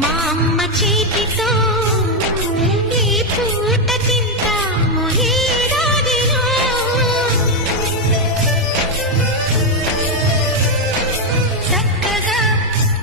మా అమ్మ చేతితో ఈ పూట తింటాము ఏడాదిలో. చక్కగా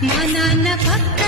మా నాన్న పక్క